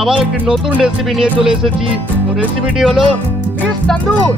আবার একটি নতুন রেসিপি নিয়ে চলে এসেছি। তো রেসিপিটি হলো ফিশ তন্দুর।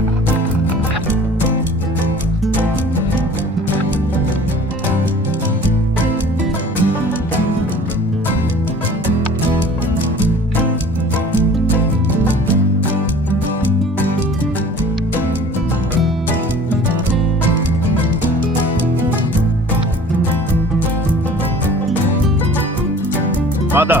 আদা,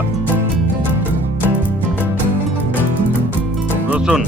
রসুন,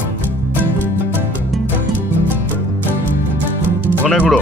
ধনে গুঁড়ো,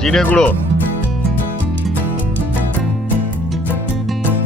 জিরে গুঁড়ো,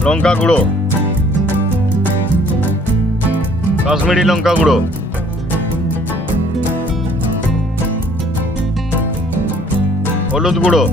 লঙ্কা গুঁড়ো, কাশ্মীরি লঙ্কা গুঁড়ো, হলুদ গুঁড়ো,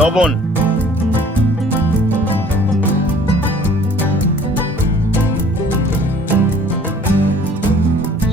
লবণ,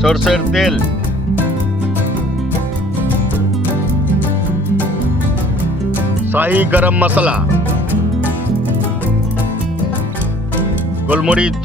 সরষের তেল, শাহি গরম মশলা, গোলমরিচ,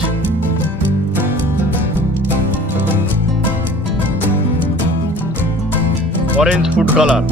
অরেঞ্জ ফুড কালার,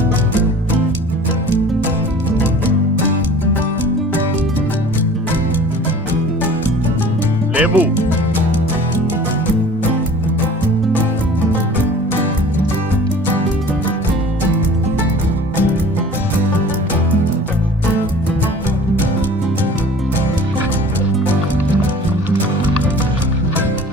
লেবু,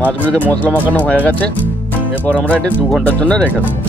মাছগুলিতে মশলা মাখানো হয়ে গেছে। এরপর আমরা এটি 2 ঘন্টার জন্য রেখে দেবো।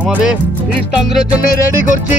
আমাদের ফিশ তন্দুরের জন্য রেডি করছি।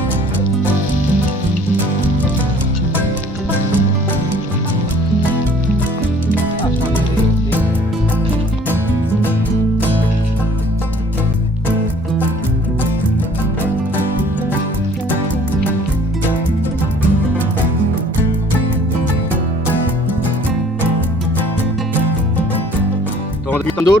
আমাদের তন্দুর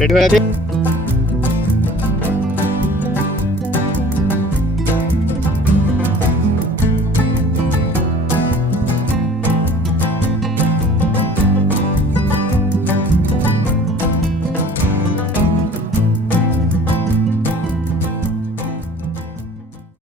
রেডি হয়ে আছে।